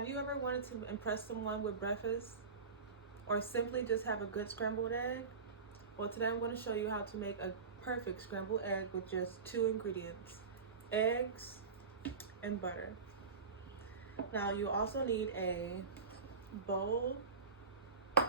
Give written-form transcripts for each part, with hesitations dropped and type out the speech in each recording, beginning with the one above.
Have you ever wanted to impress someone with breakfast or simply just have a good scrambled egg? Well, today I'm going to show you how to make a perfect scrambled egg with just 2 ingredients, eggs and butter. Now you also need a bowl, a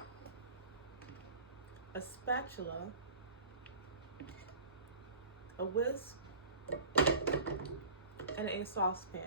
spatula, a whisk, and a saucepan.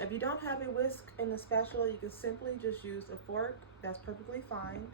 If you don't have a whisk and a spatula, you can simply just use a fork. That's perfectly fine.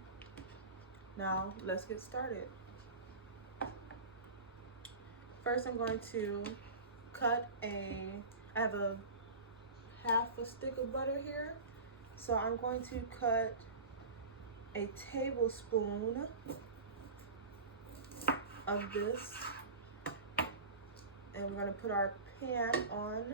Now, let's get started. First, I'm going to I have a half a stick of butter here. So I'm going to cut a tablespoon of this. And we're going to put our pan on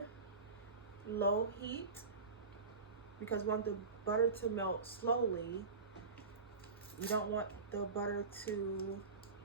low heat because we want the butter to melt slowly. You don't want the butter to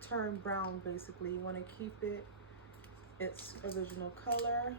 turn brown, basically. You want to keep it its original color.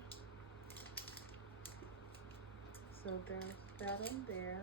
So there's that on there.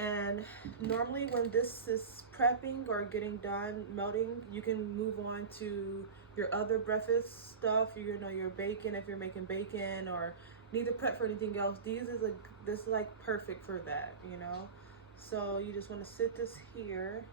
And normally when this is prepping or getting done melting, you can move on to your other breakfast stuff. You know, your bacon, if you're making bacon or need to prep for anything else. This is like perfect for that, you know. So you just want to sit this here,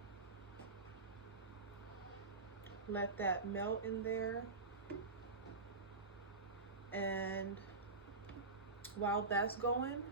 let that melt in there, and while that's going,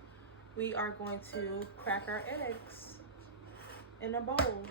we are going to crack our eggs in a bowl.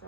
So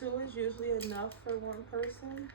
2 is usually enough for 1 person.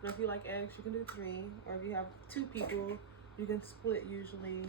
But if you like eggs, you can do 3. Or if you have 2 people, you can split usually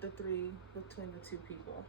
the 3 between the 2 people.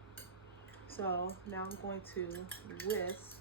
So now I'm going to whisk,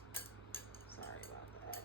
sorry about that,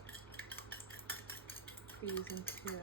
these until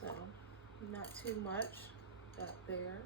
so not too much, that there.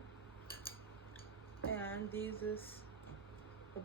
And the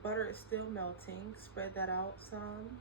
butter is still melting. Spread that out some.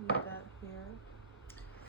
Leave that here.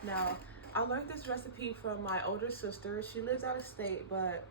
Now, I learned this recipe from my older sister. She lives out of state, but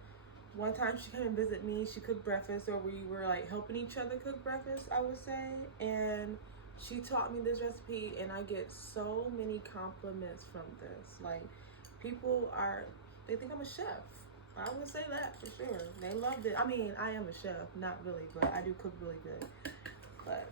one time she came and visit me. She cooked breakfast, or we were like helping each other cook breakfast, I would say. And she taught me this recipe, and I get so many compliments from this. Like, they think I'm a chef. I would say that for sure. They loved it. I mean, I am a chef, not really, but I do cook really good. But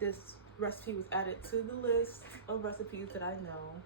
this recipe was added to the list of recipes that I know,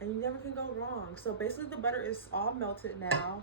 and you never can go wrong. So basically the butter is all melted now.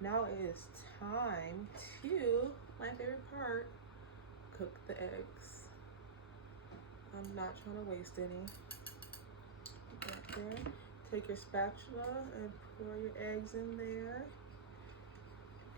Now it is time to, my favorite part, cook the eggs. I'm not trying to waste any. Right there. Take your spatula and pour your eggs in there.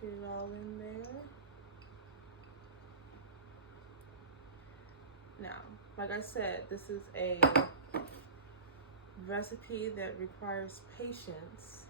Get it all in there. Now, like I said, this is a recipe that requires patience.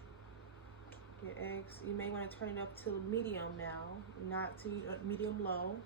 Your eggs, you may want to turn it up to medium now, not to medium low,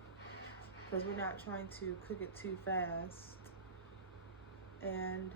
because we're not trying to cook it too fast. And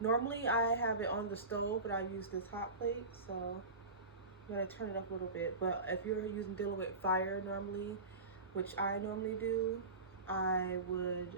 normally I have it on the stove, but I use this hot plate, so I'm going to turn it up a little bit. But if you're dealing with fire normally, which I normally do, I would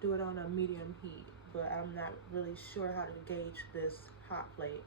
do it on a medium heat, but I'm not really sure how to gauge this hot plate.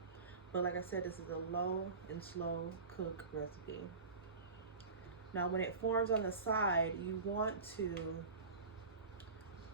But like I said, this is a low and slow cook recipe. Now when it forms on the side, you want to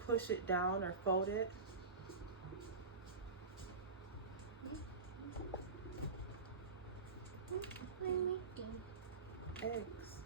push it down or fold it. What are you making? Eggs.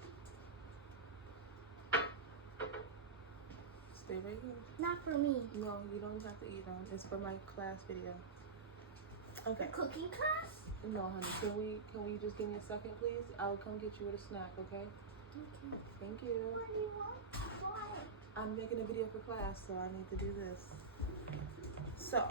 Stay right here. Not for me. No, you don't have to eat them. It's for my class video. Okay. A cooking class? No, honey. Can we just give me a second, please? I'll come get you with a snack, okay? Okay. Thank you. What do you want? Why? I'm making a video for class, so I need to do this. So,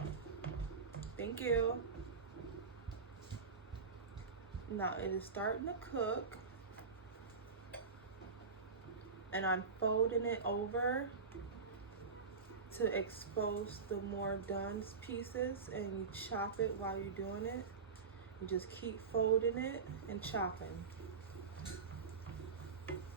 thank you. Now it is starting to cook. And I'm folding it over to expose the more done pieces, and you chop it while you're doing it. You just keep folding it and chopping.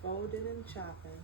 Folding and chopping.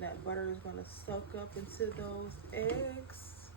That butter is gonna soak up into those eggs.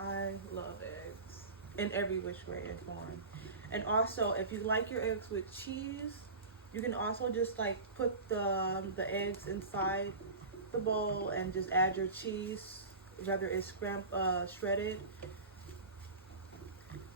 I love eggs in every which way and form. And also, if you like your eggs with cheese, you can also just like put the eggs inside the bowl and just add your cheese, whether it's shredded.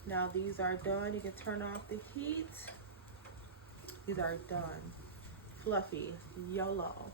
Now these are done. You can turn off the heat. These are done. Fluffy, yellow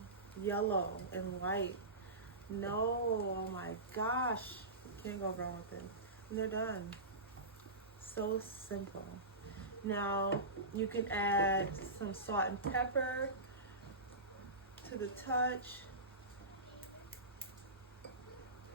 and white. No, oh my gosh, can't go wrong with it. And they're done. So simple. Now you can add some salt and pepper to the touch.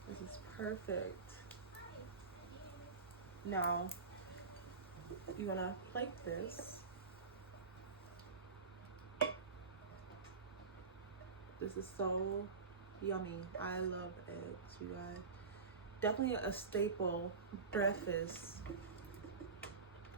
This is perfect. Now you're gonna plate this. This is so yummy. I love eggs, you guys. Definitely a staple breakfast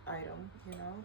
item, you know.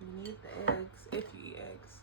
You need the eggs if you eat eggs.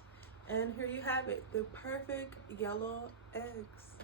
And here you have it, the perfect yellow eggs.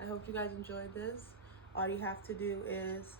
I hope you guys enjoyed this. All you have to do is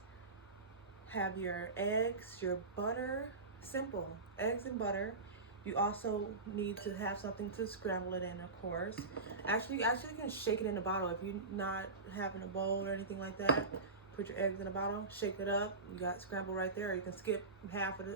have your eggs, your butter, simple, eggs and butter. You also need to have something to scramble it in, of course. Actually, you can shake it in a bottle. If you're not having a bowl or anything like that, put your eggs in a bottle, shake it up. You got scramble right there. You can skip half of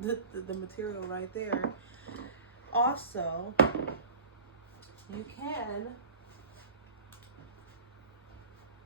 the material right there. Also, you can,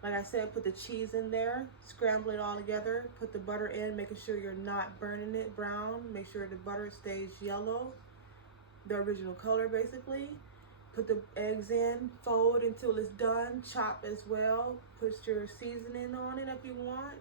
like I said, put the cheese in there, scramble it all together, put the butter in, making sure you're not burning it brown. Make sure the butter stays yellow, the original color basically. Put the eggs in, fold until it's done, chop as well. Put your seasoning on it if you want,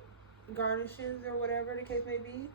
garnishes or whatever the case may be.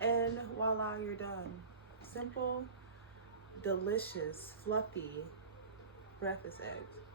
And voila, you're done. Simple, delicious, fluffy breakfast eggs.